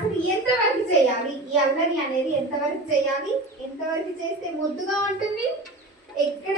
అసలు ఎంతవరకు చేయాలి, ఈ అల్లరి అనేది ఎంతవరకు చేయాలి, ఎంతవరకు చేస్తే ముద్దుగా ఉంటుంది, ఎక్కడ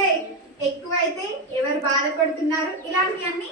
ఎక్కువైతే ఎవరు బాధపడుతున్నారు, ఇలాంటివన్నీ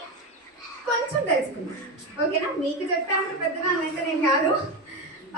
కొంచెం తెలుసుకుందాం. ఓకేనా? మీకు చెప్తాను పెద్దగా అంటే నేను కాదు.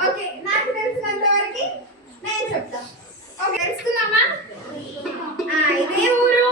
ఓకే, నాకు తెలిసినంత వరకు నేను చెప్తాను. ఓకే, తెలుసుకుందామా? ఇదే ఊరు,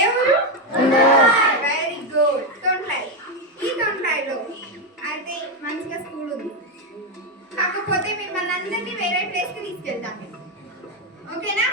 ఏ ఊరు? వెరీ గుడ్, తొంటాయి. ఈ తొంటాయిలో అయితే మంచిగా స్కూల్ ఉంది, కాకపోతే మిమ్మల్ని అందరినీ వేరే ప్లేస్కి తీసుకెళ్తాం. ఓకేనా?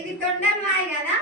ఇది తొండమ్మాయి కదా,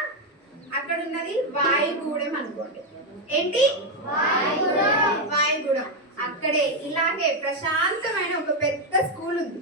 అక్కడ ఉన్నది వాయుగూడెం అనుకోండి. ఏంటి? వాయుగూడెం. అక్కడే ఇలాగే ప్రశాంతమైన ఒక పెద్ద స్కూల్ ఉంది.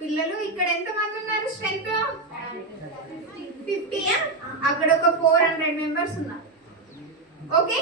పిల్లలు ఇక్కడ ఎంత మంది ఉన్నారు? స్ట్రెంత్ 50. అక్కడ ఒక 400 మెంబర్స్ ఉన్నారు. ఓకే,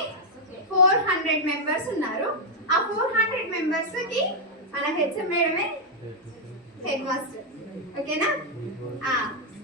400 మెంబర్స్ ఉన్నారు. ఆ 400 మెంబర్స్ కి మన హెచ్ఎం మేడమే హెడ్ మాస్టర్. ఓకేనా?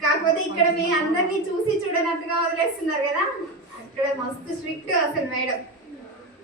కాకపోతే ఇక్కడ మీ అందరినీ చూసి చూడనట్టుగా వదిలేస్తున్నారు కదా, అక్కడ మస్తు స్ట్రిక్ట్ అసలు మేడం,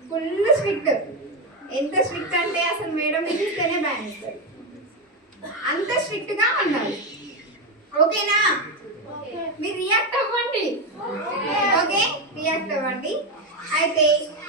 ఫుల్ స్ట్రిక్ట్. ఎంత స్ట్రిక్ట్ అంటే అసలు మేడం చూస్తేనే భయం వేస్తారు, అంత స్ట్రిక్ట్ గా ఉండాలి. ఓకేనా? మీరు రియాక్ట్ అవ్వండి. ఓకే, రియాక్ట్ అవ్వండి. అయితే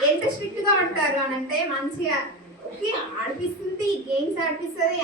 ఎంత స్ట్రిక్ట్ గా ఉంటారు అని అంటే మంచిగా ఓకే ఆడిపిస్తుంది, గేమ్స్ ఆడిపిస్తుంది,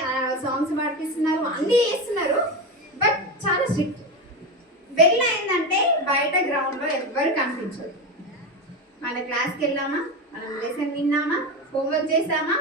సాంగ్స్ ఆడిపిస్తున్నారు, అన్నీ చేస్తున్నారు, బట్ చాలా స్ట్రిక్ట్. బెల్ అయిందంటే బయట గ్రౌండ్ లో ఎవ్వరు కనిపించరు. మన క్లాస్కి వెళ్ళామా, మనం లెసన్ విన్నామా, హోంవర్క్ చేసామా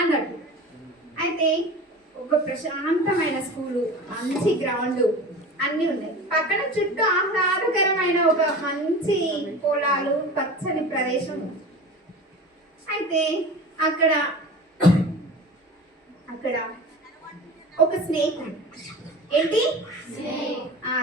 అన్నట్టు. అయితే ఒక ప్రశాంతమైన స్కూలు, మంచి గ్రౌండ్ అన్నీ ఉన్నాయి. పక్కన చుట్టూ ఆహ్లాదకరమైన ఒక మంచి పొలాలు, పచ్చని ప్రదేశం. అయితే అక్కడ ఒక స్నేక్ ఉంది. ఏంటి?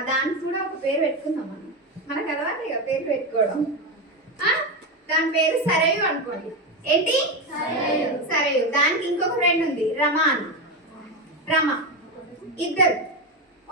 దానికి కూడా ఒక పేరు పెట్టుకుందాం మనం, మనకు అలవాటే కదా పేరు పెట్టుకోవడం. దాని పేరు సరయు అనుకోండి. ఏంటి? సరయు. దానికి ఇంకొక ఫ్రెండ్ ఉంది, రమా అని. రమ. ఇద్దరు.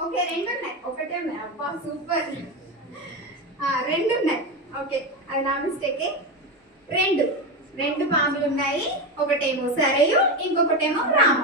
ఓకే, 2 ఉన్నాయి, ఒకటే ఉన్నాయి. అబ్బా సూపర్, 2 ఉన్నాయి. ఓకే, అది నా మిస్టేకే. 2 పాములు ఉన్నాయి. ఒకటేమో సరయు, ఇంకొకటేమో రామ.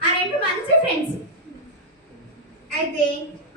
ఆ 2 మంచి ఫ్రెండ్స్. అయితే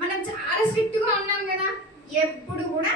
మనం చాలా స్ట్రిక్ట్ గా ఉన్నాం కదా, ఎప్పుడు కూడా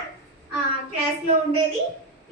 క్లాస్లో ఉండేది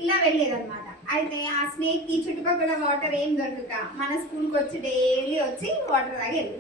ఇలా వెళ్ళేదన్నమాట. అయితే ఆ స్నేక్ కి చుట్టుపక్కల వాటర్ ఏం దొరకక మన స్కూల్కి వచ్చి డైలీ వచ్చి వాటర్ తాగేది.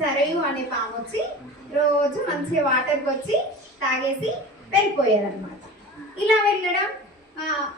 సరయు అనే పాము వచ్చి రోజు మంచిగా వాటర్కి వచ్చి తాగేసి వెళ్ళిపోయేదన్నమాట. ఇలా వెళ్ళడం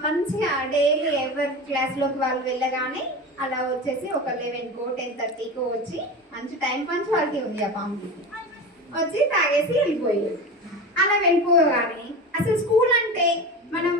మంచిగా డైలీ ఎవరి క్లాస్లోకి వాళ్ళు వెళ్ళగానే అలా వచ్చేసి ఒక 11కో 10:30కో వచ్చి మంచి టైం పంచువాలిటీ ఉంది ఆ పాముకి, వచ్చి తాగేసి వెళ్ళిపోయేది. అలా వెళ్ళిపోగానే అసలు స్కూల్ అంటే మనం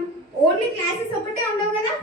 ఓన్లీ క్లాసెస్ ఒకటే ఉండవు కదా,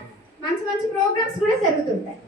మంచి మంచి ప్రోగ్రామ్స్ కూడా జరుగుతుంటాయి.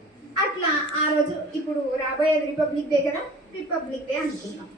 అట్లా ఆ రోజు ఇప్పుడు రాబోయేది రిపబ్లిక్ డే కదా, రిపబ్లిక్ డే అనుకున్నాం.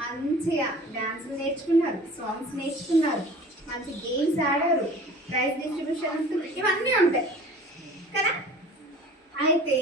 మంచిగా డాన్సులు నేర్చుకున్నారు, సాంగ్స్ నేర్చుకున్నారు, మంచి గేమ్స్ ఆడారు, ప్రైజ్ డిస్ట్రిబ్యూషన్ ఉంటుంది, ఇవన్నీ ఉంటాయి కదా. అయితే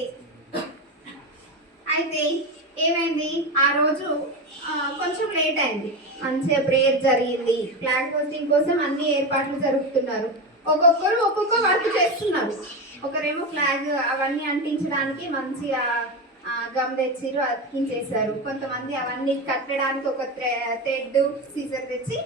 ఏమైంది, ఆ రోజు కొంచెం లేట్ అయింది. మంచిగా ప్రేయర్ జరిగింది, ఫ్లాగ్ హోస్టింగ్ కోసం అన్ని ఏర్పాట్లు జరుగుతున్నారు. ఒక్కొక్కరు ఒక్కొక్క వర్క్ చేస్తున్నారు. ఒకరేమో ఫ్లాగ్ అవన్నీ అంటించడానికి మంచిగా గమ్ తెచ్చిరు, అతికించేశారు. కొంతమంది అవన్నీ కట్టడానికి ఒక థ్రెడ్, సీజర్ తెచ్చి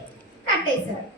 కట్టేశారు.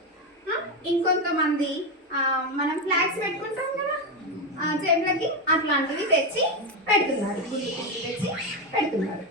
ఇంకొంతమంది మనం ఫ్లాగ్స్ పెట్టుకుంటాం కదా జేబులకి, అట్లాంటివి తెచ్చి పెడుతున్నారు, తెచ్చి పెడుతున్నారు.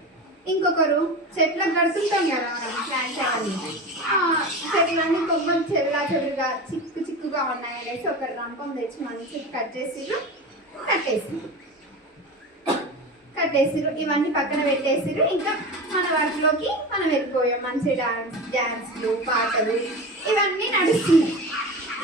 ఇంకొకరు చెట్లకు కడుతుంటాం కదా మనం ప్లాంట్స్ అవన్నీ, చెట్లన్నీ కొమ్మలు చెరువుగా చిక్కుగా ఉన్నాయనేసి ఒక రంపం తెచ్చి మంచిగా కట్టేసిరు. ఇవన్నీ పక్కన పెట్టేసిరు. ఇంకా మన వర్క్లోకి మనం వెళ్ళిపోయాం. మంచి డాన్స్లు, పాటలు ఇవన్నీ నడుస్తున్నాయి.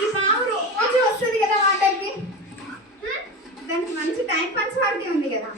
ఈ పాము రోజు వస్తుంది కదా వాటర్కి, దానికి మంచి టైం పంచువాలిటీ ఉంది కదా,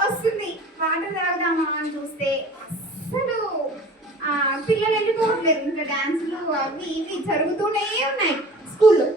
వస్తుంది. వాటర్ తాగుదామా అని చూస్తే అసలు పిల్లలు వెళ్ళిపోవట్లేదు. ఇంకా డాన్సులు అవి ఇవి జరుగుతూనే ఉన్నాయి స్కూల్లో.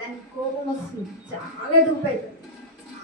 దానికి కోపం వస్తుంది, చాలా దూపు అవుతుంది,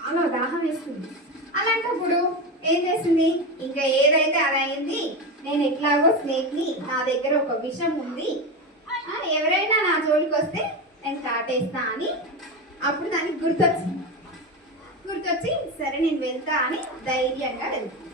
చాలా దాహం వేస్తుంది. అలాంటప్పుడు ఏం చేస్తుంది, ఇంకా ఏదైతే అదైంది, నేను ఎట్లాగో స్నేక్ని, నా దగ్గర ఒక విషం ఉంది, ఎవరైనా నా జోలికి వస్తే నేను కాటేస్తా అని అప్పుడు దానికి గుర్తొచ్చి సరే నేను వెళ్తా అని ధైర్యంగా వెళ్తాను.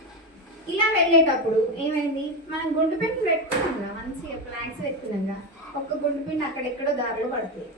ఇలా వెళ్ళేటప్పుడు ఏమైంది, మనం గుండు పెట్టి పెట్టుకున్నాం కదా, మంచిగా ఫ్లాగ్స్ పెట్టుకున్నాం, ఒక్క గుండు పిండి అక్కడెక్కడో దారిలో పడుతుంది.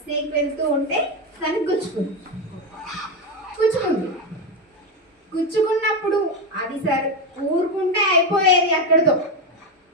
స్నేక్ వెళ్తూ ఉంటే దానికి గుచ్చుకున్నప్పుడు అది సరే ఊరుకుంటే అయిపోయేది అక్కడితో.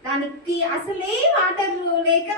దానికి అసలే వాటర్ లేక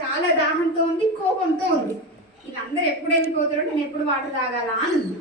చాలా దాహంతో ఉంది, కోపంతో ఉంది. వీళ్ళందరూ ఎప్పుడు వెళ్ళిపోతారో నేను ఎప్పుడు వాటర్ తాగాలా అని ఉంది.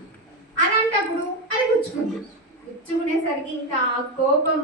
అలాంటప్పుడు అది గుచ్చుకునేసరికి ఇంకా ఆ కోపం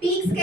పీక్స్కి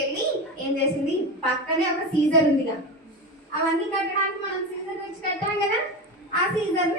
వెళ్ళి ఏం చేసింది, పక్కనే ఒక సీజర్ ఉందిగా, అవన్నీ కట్టడానికి మనం సీజర్ తెచ్చి కట్టాం కదా, ఆ సీజర్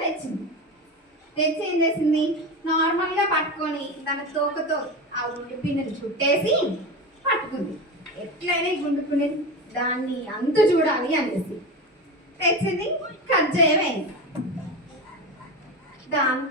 తెచ్చి ఏం చేసింది, నార్మల్గా పట్టుకొని తన తోకతో ఆ గుండు పిన్నిని చుట్టేసి పట్టుకుంది. ఎట్లయినా గుండు పిన్ని దాన్ని అంతు చూడాలి అనేసి తెచ్చింది, కట్ చేయమైంది. దాని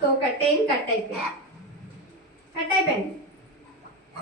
తోకట్టే కట్ అయిపోయింది.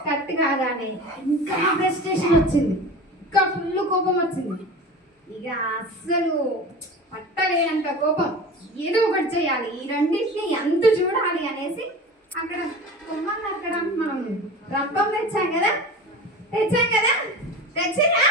కట్ కాగానే ఇంకా ఫ్రస్ట్రేషన్ వచ్చింది, ఇంకా ఫుల్ కోపం వచ్చింది. ఇక అస్సలు పట్టలేనంత కోపం, ఏదో ఒకటి చేయాలి, ఈ రెండింటిని ఎంత చూడాలి అనేసి అక్కడ కొమ్మని అక్కడ మనం రప్పం తెచ్చాం కదా తెచ్చిరా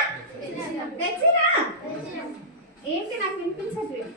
ఏంటి నాకు వినిపించట్లేదు.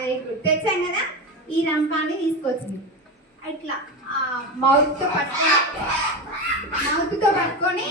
వెరీ గుడ్, తెచ్చాం కదా. ఈ రంపాన్ని తీసుకొచ్చింది, ఇట్లా మౌత్తో పట్టుకొని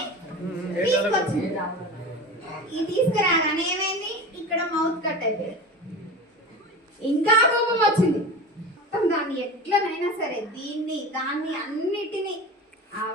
తీసుకొచ్చింది. ఈ తీసుకురాగానే ఏమైంది, ఇక్కడ మౌత్ కట్ అయిపోయింది. ఇంకా కోపం వచ్చింది. మొత్తం దాన్ని ఎట్లనైనా సరే దాన్ని అన్నిటినీ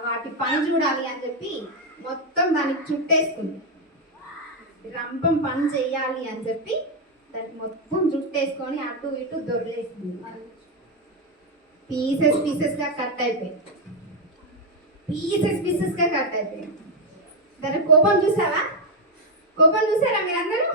వాటి పని చూడాలి అని చెప్పి మొత్తం దానికి చుట్టేసుకుంది. రంపం పని చెయ్యాలి అని చెప్పి దానికి మొత్తం చుట్టేసుకొని అటు ఇటు దొరలేసింది. పీసెస్గా కట్ అయిపోయింది. దాని కోపం చూసారా మీరందరూ?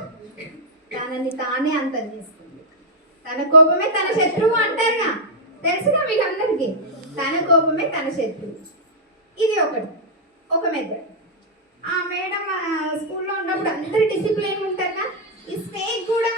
దానిని తానే అంతం చేసుకుంది. తన కోపమే తన శత్రువు అంటారుగా, తెలుసుగా మీకు అందరికీ, తన కోపమే తన శత్రువు. ఇది ఒక మెథడ్. ఆ మేడం స్కూల్లో ఉన్నప్పుడు అందరు డిసిప్లిన్ ఉంటారుగా, ఈ స్నేక్ కూడా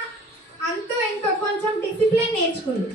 అంతో ఎంతో కొంచెం డిసిప్లిన్ నేర్చుకుంది.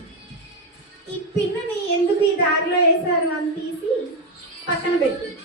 ఈ పిన్నుని ఎందుకు ఈ దారిలో వేసారు అని తీసి పక్కన పెట్టింది.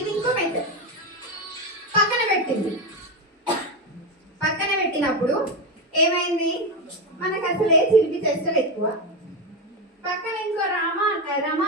ఇది ఇంకో మెథడ్. పక్కన పెట్టినప్పుడు ఏమైంది, మనకు అసలే చిలిపి చేష్టలు ఎక్కువ. పక్కన ఇంకో రమ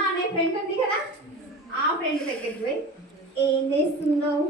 అనే ఫ్రెండ్ ఉంది కదా, ఆ ఫ్రెండ్ దగ్గరికి పోయి ఏం చేస్తున్నావు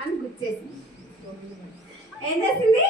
అని గుచ్చేసింది. ఏం చేసింది,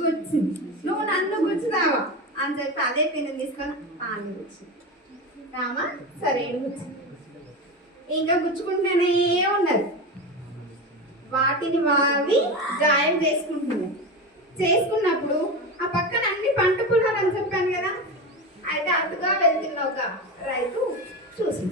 గుచ్చింది. నువ్వు నన్ను గుచ్చుతావా అని చెప్పి అదే పిన్ను తీసుకొని ఆన్ని గుచ్చింది. రామ సరే గుచ్చింది. ఇంకా గుచ్చుకుంటూనే ఉన్నారు. వాటిని గాయం చేసుకున్నప్పుడు ఆ పక్కన అన్ని పంట పొలాలు అని చెప్పాను కదా, అయితే అటుగా వెళ్తున్న ఒక రైతు చూసి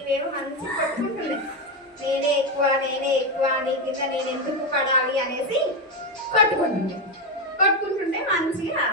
ఇవేమో మంచి కొట్టుకుంటున్నాయి. నేనే ఎక్కువ నీ కింద నేను ఎందుకు పడాలి అనేసి కొట్టుకుంటుంటే మంచిగా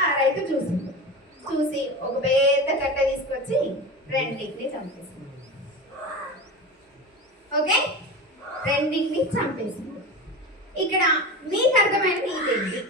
ఆ రైతు చూసి ఒక పెద్ద కట్ట తీసుకొచ్చి రెండింటిని చంపేసింది. ఓకే, రెండింటిని చంపేసింది. ఇక్కడ మీకు అర్థమైన నీకేంటి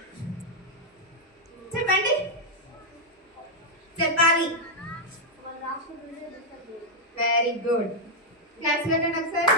చెప్పాలి. వెరీ గుడ్, క్లాస్ పెట్టండి ఒకసారి.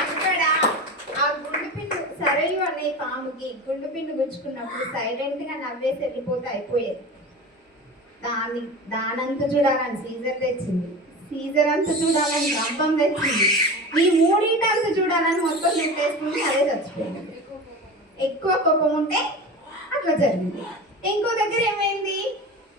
అక్కడ ఆ గుండు పిన్ను సరయు అనే పాముకి గుండు పిన్ను గుచ్చుకున్నప్పుడు సైలెంట్ గా నవ్వేసి వెళ్ళిపోతే అయిపోయేది. దానంతా చూడాలని సీజర్ అంతా చూడాలని రంపం తెచ్చింది. ఈ మూడింటంతా చూడాలని మొత్తం నెట్టేసుకుంటే అదే చచ్చిపోయింది. ఎక్కువ కోపం ఉంటే అట్లా జరిగింది. ఇంకో దగ్గర ఏమైంది,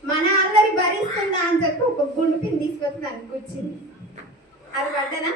మన అల్లరి భరిస్తుందా అని చెప్పి ఒక గుండు పిన్ తీసుకొచ్చి దానికి వచ్చింది. అది పడ్డదా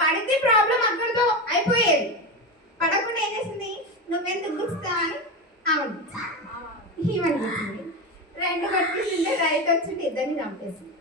పడితే ప్రాబ్లం అక్కడితో అయిపోయేది. పడకుండా ఏం చేసింది, నువ్వెందుకు గుచ్చుతా అని ఈవెన్ గుచ్చింది. రెండు పట్టించింటే రైట్ వచ్చింది, ఇద్దరిని చంపేసింది.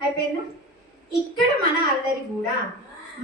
అయిపోయిందా? ఇక్కడ మన అల్లరి కూడా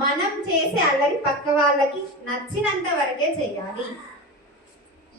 మనం చేసే అల్లరి పక్క వాళ్ళకి నచ్చినంత వరకే చేయాలి.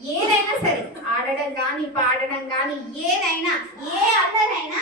ఏదైనా సరే, ఆడడం కానీ పాడడం కానీ ఏదైనా, ఏ అల్లరైనా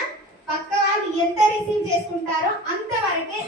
పక్క వాళ్ళు ఎంత రిసీవ్ చేసుకుంటారో అంతవరకే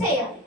చేయాలి.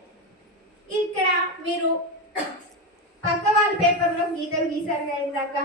ఇక్కడ మీరు పక్క వాళ్ళ పేపర్లో గీతలు గీసారు కదా ఇందాక,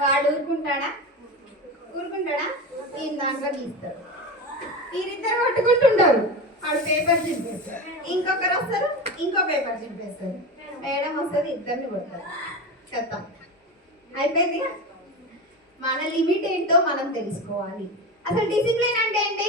వాడు ఊరుకుంటాడా? ఈయన దాంట్లో గీస్తారు. వీరిద్దరు కొట్టుకుంటుంటారు, వాడు పేపర్ చింపేస్తారు. ఇంకొకరు వస్తారు, ఇంకో పేపర్ చింపేస్తారు. మేడం వస్తుంది, ఇద్దరిని కొడతారు. చెప్తాం అయిపోయింది. మన లిమిట్ ఏంటో మనం తెలుసుకోవాలి. అసలు డిసిప్లిన్ అంటే ఏంటి?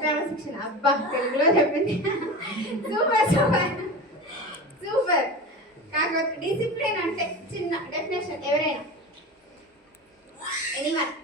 క్రమశిక్షణ. అబ్బా, తెలుగులో చెప్పింది. Super super super. కాకపోతే డిసిప్లిన్ అంటే చిన్న డెఫినేషన్ ఎవరైనా ఎనీవన్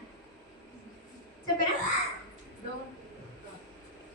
చెప్పరా?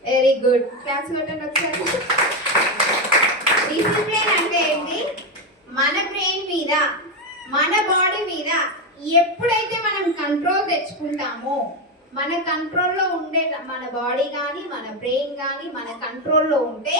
Very good. క్లాస్ కొట్టండి ఒకసారి. డిసిప్లిన్ అంటే ఏంటి? మన బ్రెయిన్ మీద, మన బాడీ మీద ఎప్పుడైతే మనం కంట్రోల్ తెచ్చుకుంటామో, మన కంట్రోల్లో ఉండే మన బాడీ కానీ మన బ్రెయిన్ కానీ మన కంట్రోల్లో ఉంటే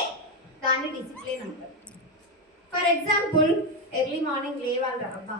దాన్ని డిసిప్లిన్ అంటారు. ఫర్ ఎగ్జాంపుల్, ఎర్లీ మార్నింగ్ లేవాలి రా, అబ్బా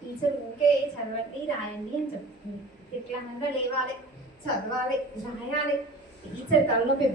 టీచర్ ఓకే చదవండి రాయండి అని చెప్తుంది. ఇట్లా లేవాలి, చదవాలి, రాయాలి, టీచర్ తలనొప్పి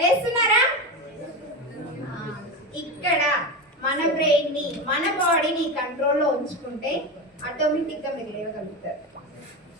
వేస్తున్నారా? ఇక్కడ మన బ్రెయిన్ ని, మన బాడీని కంట్రోల్లో ఉంచుకుంటే ఆటోమేటిక్గా మీరు లేవగలుగుతారు.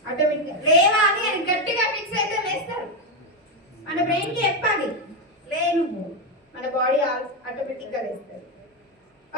ఆటోమేటిక్గా లేవాలి అని గట్టిగా ఫిక్స్ అయితే లేస్తారు. మన బ్రెయిన్కి చెప్పాలి లేను, మన బాడీ ఆటోమేటిక్గా లేస్తారు.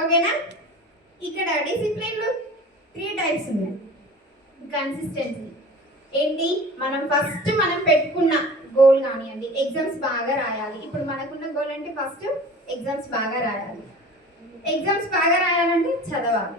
ఓకేనా? ఇక్కడ డిసిప్లిన్లు 3 టైప్స్ ఉన్నాయి. కన్సిస్టెన్సీ ఏంటి? మనం పెట్టుకున్న గోల్ కానివ్వండి, ఎగ్జామ్స్ బాగా రాయాలి. ఇప్పుడు మనకున్న గోల్ అంటే ఫస్ట్ ఎగ్జామ్స్ బాగా రాయాలి. ఎగ్జామ్స్ బాగా రాయాలంటే చదవాలి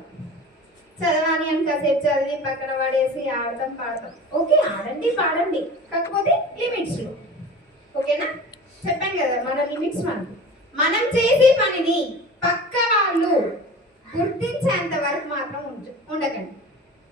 అని కాసేపు చదివి పక్కన పడేసి ఆడతాం పాడతాం. ఓకే, ఆడండి పాడండి, కాకపోతే లిమిట్స్లో. ఓకేనా? చెప్పాను కదా, మన లిమిట్స్ మనం చేసే పనిని పక్క వాళ్ళు గుర్తించేంత వరకు మాత్రం ఉండకండి.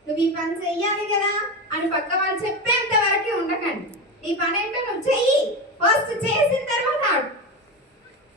నువ్వు ఈ పని చెయ్యాలి కదా అని పక్క వాళ్ళు చెప్పేంత వరకు ఉండకండి. ఈ పని ఏంటో నువ్వు చెయ్యి, ఫస్ట్ చేసిన తర్వాత ఆడు.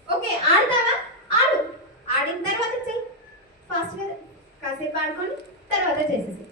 ఓకే, ఆడతావా? ఆడు, ఆడిన తర్వాత చెయ్యి. ఫాస్ట్గా కాసేపు ఆడుకొని తర్వాత చేసేసి.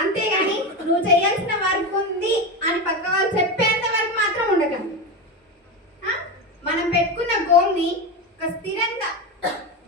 అంతేగాని నువ్వు చేయాల్సిన వర్క్ ఉంది అని పక్క వాళ్ళు చెప్పేంత వరకు మాత్రం ఉండకండి. మనం పెట్టుకున్న గోల్ని ఒక స్థిరంగా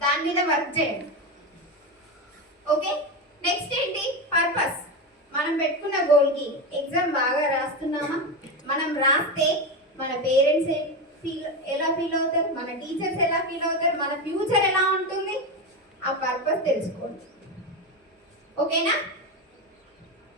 దాని మీద వర్క్ చేయండి. ఓకే, నెక్స్ట్ ఏంటి? పర్పస్. మనం పెట్టుకున్న గోల్కి ఎగ్జామ్ బాగా రాస్తున్నామా? మనం రాస్తే మన పేరెంట్స్ ఎలా ఫీల్ అవుతారు, మన టీచర్స్ ఎలా ఫీల్ అవుతారు, మన ఫ్యూచర్ ఎలా ఉంటుంది, ఆ పర్పస్ తెలుసుకోండి. ఓకేనా?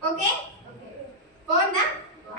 ఓకే, పోందా?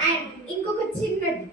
అండ్ ఇంకొక చిన్నది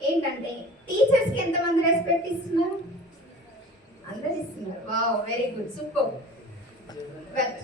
ఏంటంటే, టీచర్స్కి ఎంతమంది రెస్పెక్ట్ ఇస్తున్నారు? అందరు ఇస్తున్నారు. Wow, very good, super. But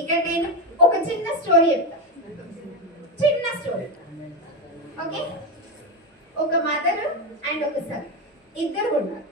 ఇక్కడ నేను ఒక చిన్న స్టోరీ చెప్తా. చిన్న స్టోరీ. ఓకే, ఒక మదర్ అండ్ ఒక సన్ ఇద్దరు ఉన్నారు.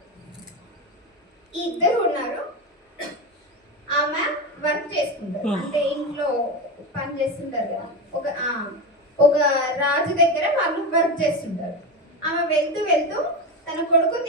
ఆమె వర్క్ చేసుకుంటారు, అంటే ఇంట్లో పని చేస్తుంటారు కదా. ఒక రాజు దగ్గర వాళ్ళు వర్క్ చేస్తుంటారు. ఆమె వెళ్తూ తన కొడుకుని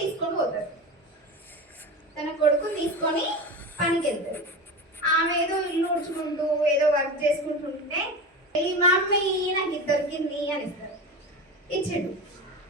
తీసుకొని పనికి వెళ్తారు. ఆమె ఏదో ఇల్లు ఉడ్చుకుంటూ ఏదో వర్క్ చేసుకుంటుంటే, ఈ మమ్మీ నాకు ఇది దొరికింది అని ఇస్తారు. ఇచ్చిండు.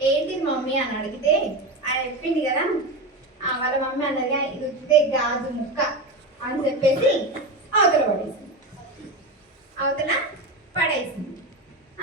ఏంటి మమ్మీ అని అడిగితే ఆయన చెప్పింది కదా, వాళ్ళ మమ్మీ అన్నది ఇది వచ్చితే గాజు ముక్క అని చెప్పేసి అవతల పడేసింది.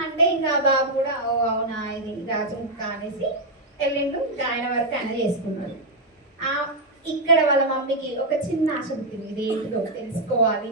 అంటే ఇంకా బాబు కూడా ఓ అవునా ఇది గాజు ముక్క అనేసి వెళ్ళిండు. ఆయన వరకు ఆయన చేసుకున్నాడు. ఇక్కడ వాళ్ళ మమ్మీకి ఒక చిన్న ఆశ పుట్టింది, ఇది ఏంటిదో తెలుసుకోవాలి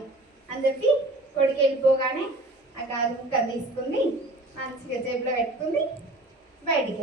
అని చెప్పి కొడుకు వెళ్ళిపోగానే ఆ గాజు ముక్క తీసుకుంది, మంచిగా జేబులో పెట్టుకుంది, బయటికి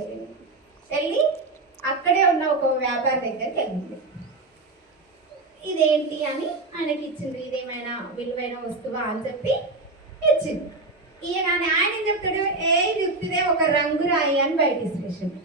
వెళ్ళి అక్కడే ఉన్న ఒక వ్యాపారి దగ్గరికి వెళ్ళింది. ఇదేంటి అని ఆయనకి ఇచ్చింది. ఇదేమైనా విలువైన వస్తువా అని చెప్పి ఇచ్చింది. ఇయగానే ఆయన ఏం చెప్తాడు, ఏ చెప్తుందే ఒక రంగు రాయి అని బయట ఇచ్చేసింది.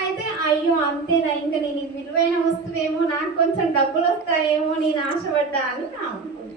అయితే అయ్యో అంతేనా, ఇంకా నేను ఇది విలువైన వస్తువేమో, నాకు కొంచెం డబ్బులు వస్తాయేమో నేను ఆశపడ్డా అని అనుకుంది.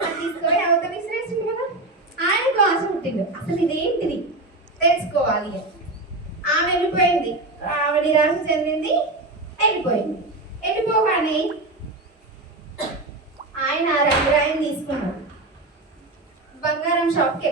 తీసుకొని అవతల విసిరేసింది కదా. ఆయనకు ఆశ పుట్టింది, అసలు ఇదేంటిది తెలుసుకోవాలి అని. ఆమె వెళ్ళిపోయింది, ఆవిడ నిరాశ చెందింది, వెళ్ళిపోగానే ఆయన ఆ రంగురాయిని తీసుకున్నాడు. బంగారం షాప్కి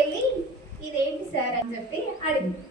వెళ్ళి ఇదేంటి సార్ అని చెప్పి అడిగింది.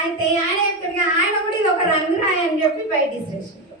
అయితే ఆయన ఎక్కడికి ఆయన కూడా ఇది ఒక రంగురాయి అని చెప్పి బయట ఇసిరేసిండు.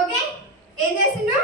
ఓకే, ఏం చేసిండు?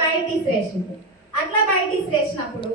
బయట ఇసిరేసిండు. అట్లా బయట ఇసిరేసినప్పుడు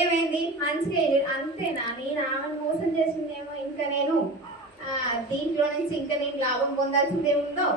ఏమైంది? మంచిగా అంతేనా, నేను ఆమెను మోసం చేసిందేమో, ఇంకా నేను దీంట్లో నుంచి ఇంకా నేను లాభం పొందాల్సింది ఏముందో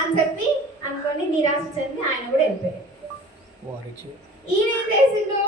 అని చెప్పి అనుకోని నిరాశ చెంది ఆయన కూడా వెళ్ళిపోయాడు. ఈయన ఏం చేసిండు?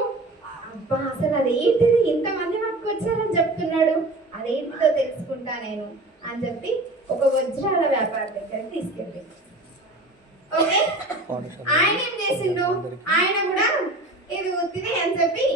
అబ్బా అసలు అదేంటిది, ఇంతమంది పట్టుకొచ్చారని చెప్తున్నాడు, అదేంటిదో తెలుసుకుంటా నేను అని చెప్పి ఒక వజ్రాల వ్యాపారి దగ్గరికి తీసుకెళ్ళింది. ఓకే, ఆయన ఏం చేసిండు? ఆయన కూడా ఇది ఒత్తిది అని చెప్పి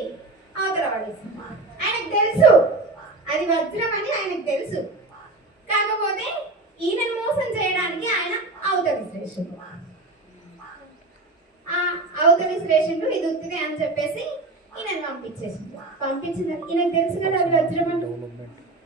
అవతల పడేసిండు. ఆయనకు తెలుసు అది వజ్రం అని ఆయనకు తెలుసు. కాకపోతే ఈయనను మోసం చేయడానికి ఆయన అవతల విశ్లేషిండు. అవతల విశ్లేషిండు ఇది ఒత్తిది అని చెప్పేసి ఈయనను పంపించేసిండు. పంపించింది ఈయనకు తెలుసు కదా అది వజ్రం అంటే.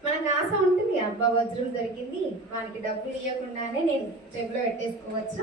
మనకు ఆశ ఉంటుంది, అబ్బా వజ్రం దొరికింది, వానికి డబ్బులు ఇవ్వకుండానే నేను జేబులో పెట్టేసుకోవచ్చు,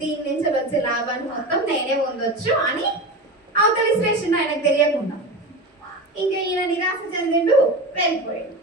దీని నుంచి వచ్చే లాభాన్ని మొత్తం నేనే పొందొచ్చు అని అవతల విశ్లేషణ ఆయనకు తెలియకుండా. ఇంకా ఈయన నిరాశ చెందిండు, వెళ్ళిపోయాడు.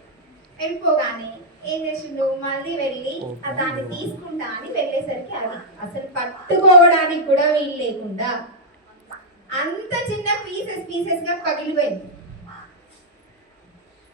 వెళ్ళిపోగానే ఏం చేసిండు? మళ్ళీ వెళ్ళి దాన్ని తీసుకుంటా అని వెళ్ళేసరికి అది అసలు పట్టుకోవడానికి కూడా వీలు లేకుండా అంత చిన్న పీసెస్ గా పగిలిపోయింది.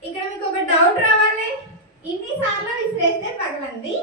ఇక్కడ మీకు ఒక డౌట్ రావాలి, ఇన్నిసార్లు విసిరేస్తే పగలంది,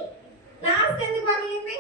లాస్ట్ ఎందుకు పగిలింది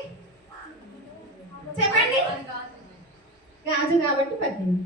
చెప్పండి? గాజు కాబట్టి పగిలింది.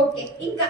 ఓకే, ఇంకా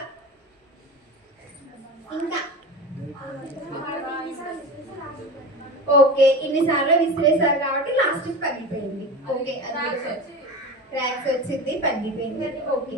ఓకే ఇన్నిసార్లు విసిరేసారు కాబట్టి లాస్ట్ పగిలిపోయింది. ఓకే, క్రాక్స్ వచ్చింది, పగిలిపోయింది. ఓకే,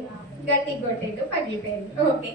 గట్టి కొట్టేటు పగిలిపోయింది. ఓకే,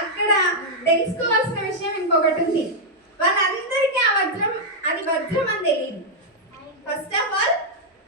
అక్కడ తెలుసుకోవాల్సిన విషయం ఇంకొకటి ఉంది. వాళ్ళందరికీ ఆ వజ్రం అది వజ్రం అని తెలియదు. ఫస్ట్ ఆఫ్ ఆల్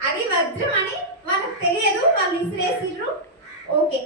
అది వజ్రం అని వాళ్ళకి తెలియదు, వాళ్ళు విసిరేసిర్రు. ఓకే,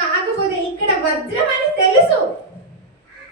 కాకపోతే ఇక్కడ వజ్రం అని తెలుసు,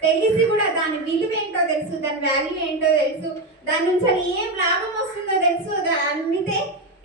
తెలిసి కూడా దాని విలువ ఏంటో తెలుసు, దాని వాల్యూ ఏంటో తెలుసు, దాని నుంచి ఏం లాభం వస్తుందో తెలుసు, అమ్మితే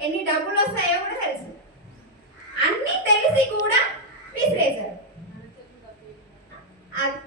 ఎన్ని డబ్బులు వస్తాయో కూడా తెలుసు. అన్ని తెలిసి కూడా విసిరేశారు.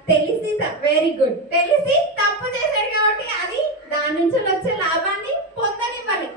తెలిసి వెరీ గుడ్, తెలిసి తప్పు చేశాడు కాబట్టి అది దాని నుంచి వచ్చే లాభాన్ని పొందనివ్వాలి.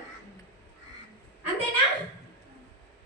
అంతేనా?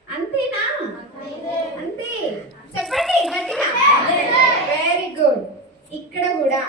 అంతేనా? అంతే చెప్పండి గట్టిగా. Very good. ఇక్కడ కూడా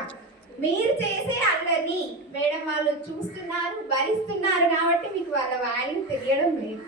మీరు చేసే అల్లరిని మేడం వాళ్ళు చూస్తున్నారు, భరిస్తున్నారు కాబట్టి మీకు వాళ్ళ వాల్యూ తెలియడం లేదు.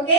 ఓకే,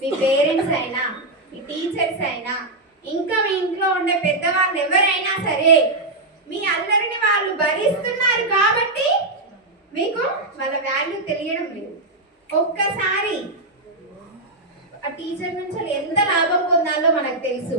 మీ పేరెంట్స్ అయినా, మీ టీచర్స్ అయినా, ఇంకా మీ ఇంట్లో ఉండే పెద్దవాళ్ళు ఎవరైనా సరే మీ అల్లరిని వాళ్ళు భరిస్తున్నారు కాబట్టి మీకు వాళ్ళ వాల్యూ తెలియడం లేదు. ఒక్కసారి ఆ టీచర్ నుంచి ఎంత లాభం పొందాలో మనకు తెలుసు.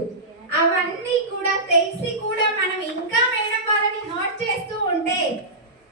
అవన్నీ కూడా తెలిసి కూడా మనం ఇంకా మేడం వాళ్ళని హర్ట్ చేస్తూ ఉంటే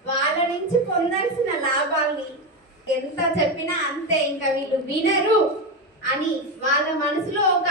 వాళ్ళ నుంచి పొందాల్సిన లాభాల్ని ఎంత చెప్పినా అంతే, ఇంకా వీళ్ళు వినరు అని వాళ్ళ మనసులో ఒక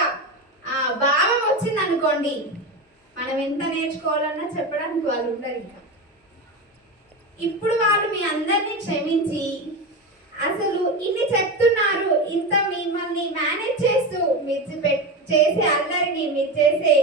భావం వచ్చింది అనుకోండి, మనం ఎంత నేర్చుకోవాలన్నా చెప్పడానికి వాళ్ళు ఉండరు. ఇంకా ఇప్పుడు వాళ్ళు మీ అందరినీ క్షమించి అసలు ఇన్ని చెప్తున్నారు, ఇంత మిమ్మల్ని మేనేజ్ చేస్తూ మీరు చేసే అల్లరిని, మీరు చేసే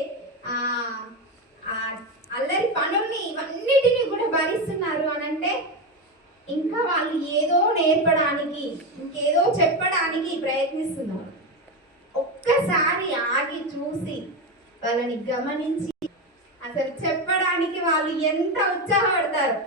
అల్లరి పనుల్ని ఇవన్నిటిని కూడా భరిస్తున్నారు అని అంటే ఇంకా వాళ్ళు ఏదో నేర్పడానికి, ఇంకేదో చెప్పడానికి ప్రయత్నిస్తున్నారు. ఒక్కసారి ఆగి చూసి వాళ్ళని గమనించి అసలు చెప్పడానికి వాళ్ళు ఎంత ఉత్సాహపడతారు.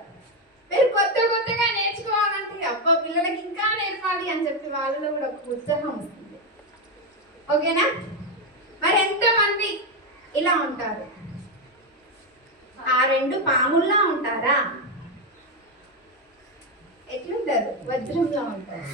మీరు కొత్తగా నేర్చుకోవాలంటే అబ్బా పిల్లలకి ఇంకా నేర్పాలి అని చెప్పి వాళ్ళలో కూడా ఒక ఉత్సాహం వస్తుంది. ఓకేనా? మరి ఎంతమంది ఇలా ఉంటారు? ఆ రెండు పాముల్లా ఉంటారా? ఎట్లుంటారు? వజ్రంలా ఉంటారు.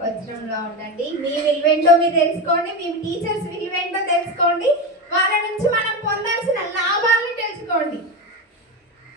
వజ్రంలో ఉండండి. మీ విలువేంటో మీరు తెలుసుకోండి, మీ టీచర్స్ విలువేంటో తెలుసుకోండి, వాళ్ళ నుంచి మనం పొందాల్సిన లాభాలని తెలుసుకోండి.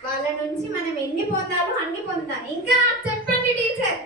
వాళ్ళ నుంచి మనం ఎన్ని పొందాలో అన్ని పొందాలి. ఇంకా చెప్పండి టీచర్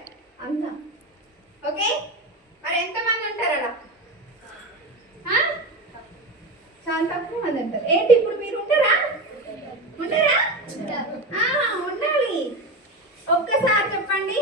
అంతా. ఓకే, మరి ఎంతమంది ఉంటారు అలా? చాలా తక్కువ మంది ఉంటారు. ఏంటి ఇప్పుడు మీరు ఉంటారా? ఉంటారా? ఉండాలి. ఒక్కసారి చెప్పండి,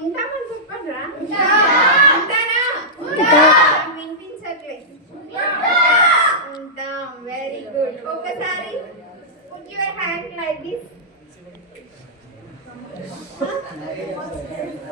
ఉంటామని చెప్పండి రా. ఉంటారా?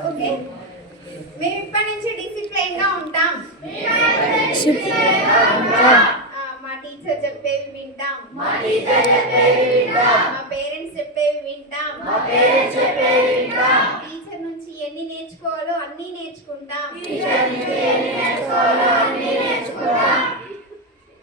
ఓకే, మేము ఇప్పటి నుంచి డిసిప్లైన్ గా ఉంటాం. మా టీచర్ చెప్పేవి వింటాం. మా పేరెంట్స్ చెప్పేవి వింటాం. టీచర్ నుంచి ఎన్ని నేర్చుకోవాలో అన్ని నేర్చుకుంటాం.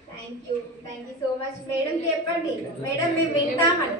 Thank you so much. Madam చెప్పండి. మేడం మేము వింటామని.